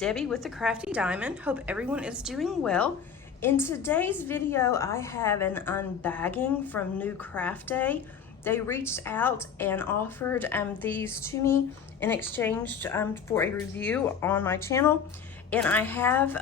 Debbie with the Crafty Diamond. Hope everyone is doing well. In today's video, I have an unbagging from New Craft Day. They reached out and offered these to me in exchange for a review on my channel. And I have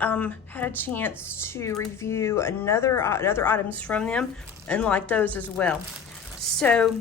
had a chance to review other items from them and like those as well. So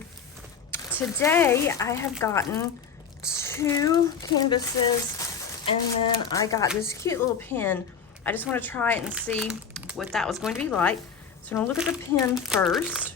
today I have gotten 2 canvases and then I got this cute little pen. I just want to try it and see what that was going to be like. So I'm going to look at the pen first.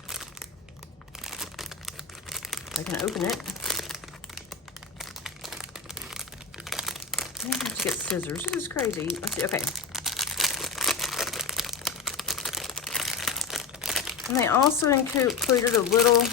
If I can open it. I have to get scissors. This is crazy. Let's see. Okay. And they also included a little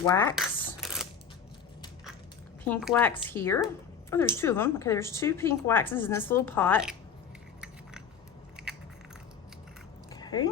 wax. Pink wax here. Oh, there's 2 of them. Okay, there's 2 pink waxes in this little pot. Okay.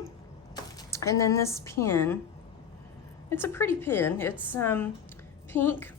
And then this pen. It's a pretty pen. It's pink.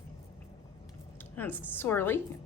And it's swirly.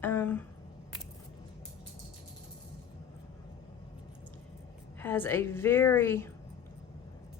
Has a very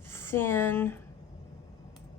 thin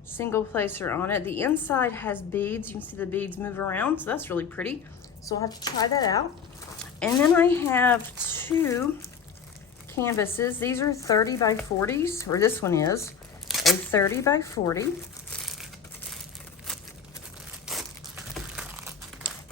single placer on it. The inside has beads. You can see the beads move around, so that's really pretty. So I'll have to try that out. And then I have 2 canvases. These are 30 by 40s, or this one is a 30 by 40.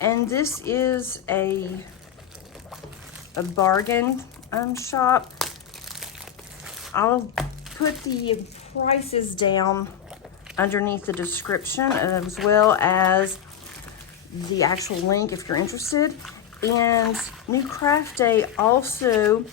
And this is a bargain shop. I'll put the prices down underneath the description, as well as the actual link if you're interested. And New Craft Day also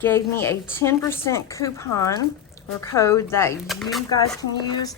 gave me a 10% coupon or code that you guys can use.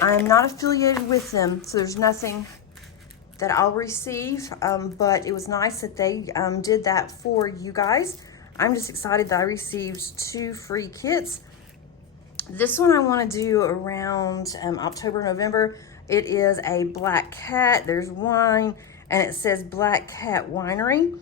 I'm not affiliated with them, so there's nothing that I'll receive, but it was nice that they did that for you guys. I'm just excited that I received 2 free kits. This one I want to do around October, November. It is a black cat. There's wine, and it says Black Cat Winery.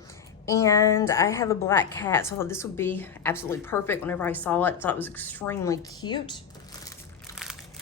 And I have a black cat, so I thought this would be absolutely perfect whenever I saw it. Thought it was extremely cute.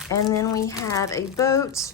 And then we have a boat,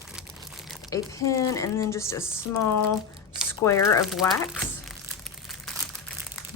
a pen, and then just a small square of wax.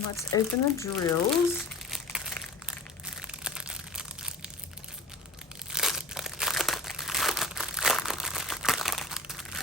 Let's open the drills.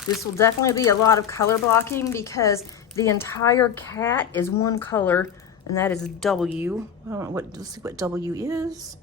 This will definitely be a lot of color blocking because the entire cat is one color, and that is W. I don't know let's see what W is.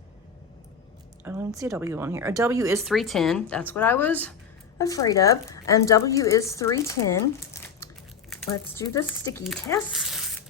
I don't even see a W on here. A W is 310. That's what I was afraid of. And W is 310. Let's do the sticky test.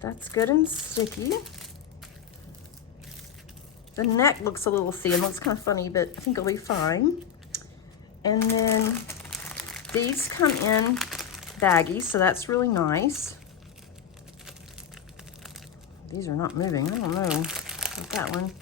That's good and sticky. The neck looks a little thin. Looks kind of funny, but I think it'll be fine. And then these come in baggies, so that's really nice. These are not moving. I don't know about that one.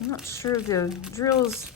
I'm not sure the drills,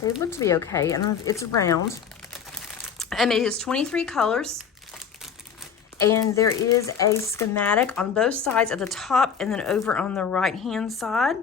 they look to be okay, and it's round. And it is 23 colors. And there is a schematic on both sides at the top and then over on the right-hand side.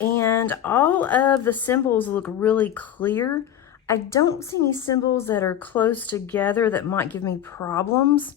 And all of the symbols look really clear. I don't see any symbols that are close together that might give me problems.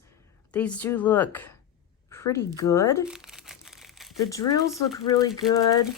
These do look pretty good. The drills look really good,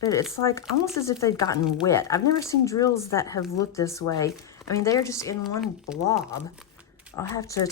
but it's like almost as if they've gotten wet. I've never seen drills that have looked this way. I mean, they are just in one blob. I'll have to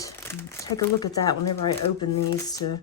take a look at that whenever I open these to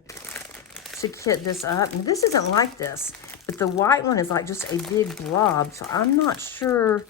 kit this up. And this isn't like this, but the white one is like just a big blob. So I'm not sure.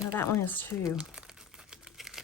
Yeah, that one is too.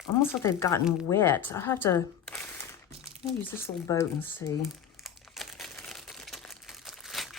Almost like they've gotten wet. I'll have to use this little boat and see.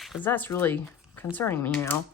Because that's really concerning me now.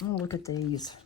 I'm gonna look at these.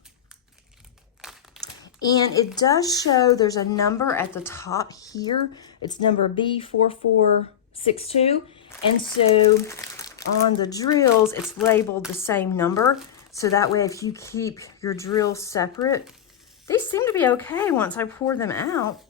And it does show there's a number at the top here. It's number B4462. And so on the drills, it's labeled the same number. So that way, if you keep your drills separate, These seem to be okay once I pour them out.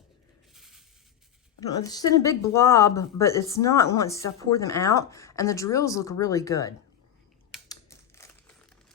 I don't know, it's just in a big blob, but it's not once I pour them out, and the drills look really good.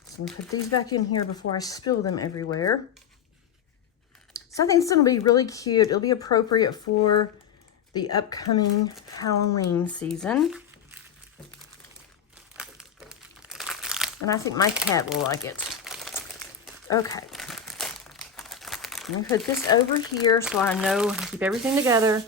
So I'm gonna put these back in here before I spill them everywhere. So I think it's gonna be really cute. It'll be appropriate for the upcoming Halloween season. And I think my cat will like it. Okay. I'm gonna put this over here so I know, keep everything together.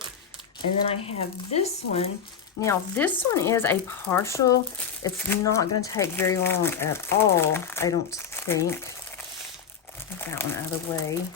And then I have this one. Now this one is a partial. It's not gonna take very long at all, I don't think. Get that one out of the way.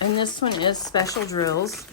And this one is Special Drills.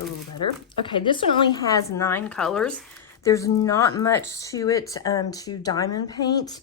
A little better. Okay, this one only has 9 colors. There's not much to it to diamond paint.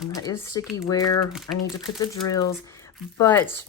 And that is sticky where I need to put the drills, but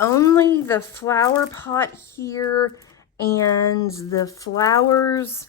only the flower pot here and the flowers,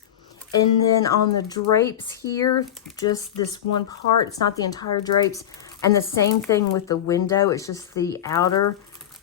and then on the drapes here, just this one part. It's not the entire drapes. And the same thing with the window. It's just the outer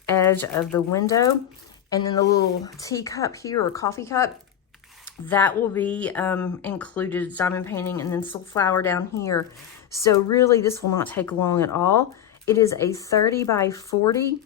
edge of the window. And then the little teacup here, or coffee cup, that will be included diamond painting, and then some flower down here. So really this will not take long at all. It is a 30 by 40,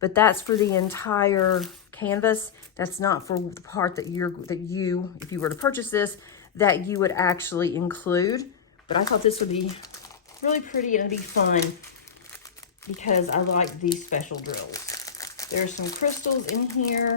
but that's for the entire canvas. That's not for the part that you, if you were to purchase this, that you would actually include. But I thought this would be really pretty and it'd be fun, because I like these special drills. There's some crystals in here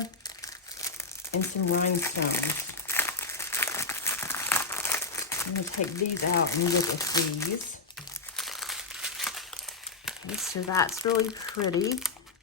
and some rhinestones. I'm gonna take these out and look at these. Okay, so that's really pretty.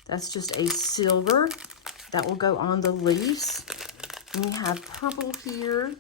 That's just a silver that will go on the leaves. And we have purple here.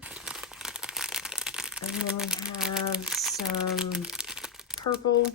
And then we have some purple.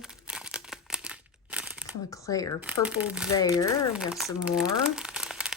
Kind of clay or purple there. We have some more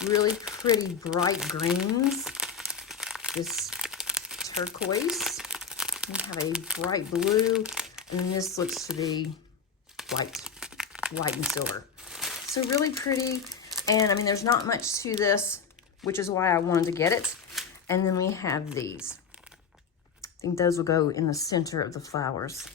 really pretty bright greens. This turquoise. We have a bright blue, and this looks to be white and silver. So really pretty. And I mean, there's not much to this, which is why I wanted to get it. And then we have these. I think those will go in the center of the flowers,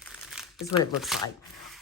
is what it looks like.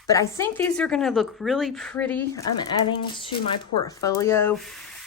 But I think these are gonna look really pretty. I'm adding to my portfolio.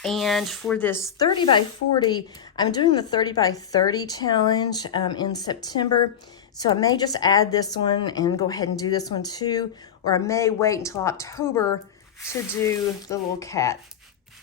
And for this 30 by 40, I'm doing the 30 by 30 challenge in September. So I may just add this one and go ahead and do this one too. Or I may wait until October to do the little cat.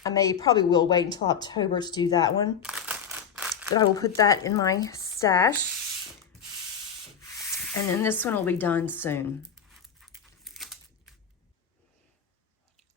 Probably will wait until October to do that one. But I will put that in my stash. And then this one will be done soon.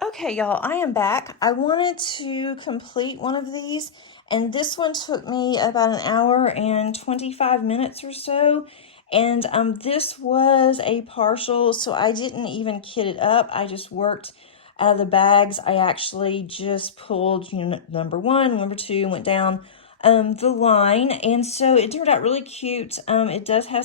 Okay, y'all, I am back. I wanted to complete one of these, and this one took me about an hour and 25 minutes or so. And this was a partial, so I didn't even kit it up. I just worked out of the bags. I actually just pulled unit number 1, number 2, and went down the line. And so it turned out really cute. It does have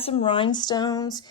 some rhinestones.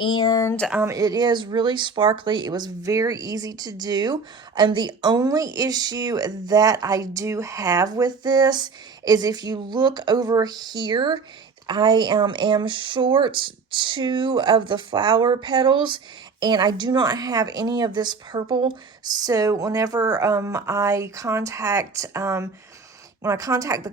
And it is really sparkly. It was very easy to do. The only issue that I do have with this is if you look over here, I am short 2 of the flower petals, and I do not have any of this purple. So whenever I contact the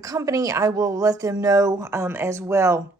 company, I will let them know as well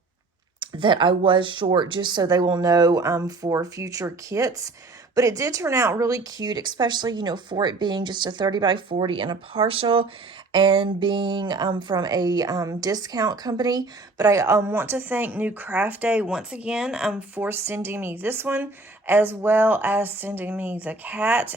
that I was short, just so they will know for future kits. But it did turn out really cute, especially, you know, for it being just a 30 by 40 and a partial, and being from a discount company. But I want to thank New Craft Day once again for sending me this one, as well as sending me the cat.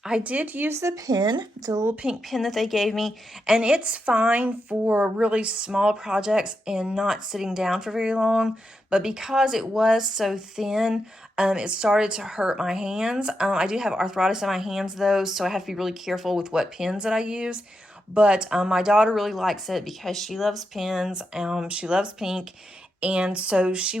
I did use the pen, the little pink pen that they gave me, and it's fine for really small projects and not sitting down for very long. But because it was so thin, it started to hurt my hands. I do have arthritis in my hands though, so I have to be really careful with what pens that I use. But my daughter really likes it because she loves pens. She loves pink. And so she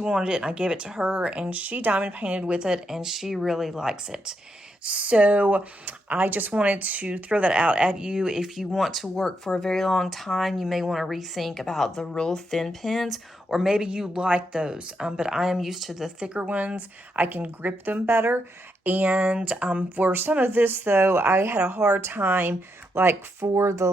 wanted it, and I gave it to her, and she diamond painted with it, and she really likes it. So I just wanted to throw that out at you. If you want to work for a very long time, you may want to rethink about the real thin pens, or maybe you like those. But I am used to the thicker ones. I can grip them better. And for some of this, though, I had a hard time, like for the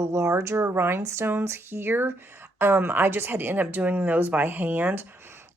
larger rhinestones here. I just had to end up doing those by hand.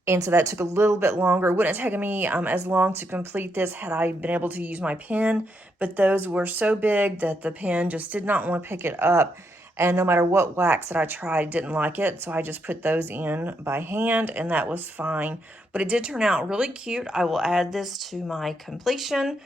And so that took a little bit longer. It wouldn't have taken me as long to complete this had I been able to use my pen, but those were so big that the pen just did not want to pick it up. And no matter what wax that I tried, didn't like it. So I just put those in by hand, and that was fine. But it did turn out really cute. I will add this to my completion,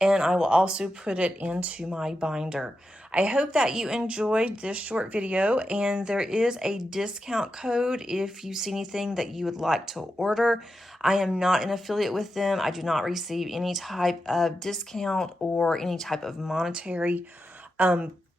and I will also put it into my binder. I hope that you enjoyed this short video, and there is a discount code if you see anything that you would like to order. I am not an affiliate with them. I do not receive any type of discount or any type of monetary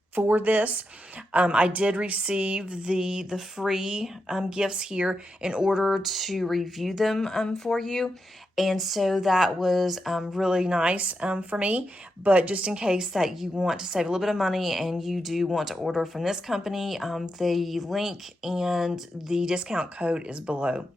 for this. I did receive the free gifts here in order to review them for you. And so that was really nice for me. But just in case that you want to save a little bit of money and you do want to order from this company, the link and the discount code is below.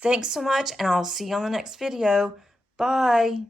Thanks so much, and I'll see you on the next video. Bye.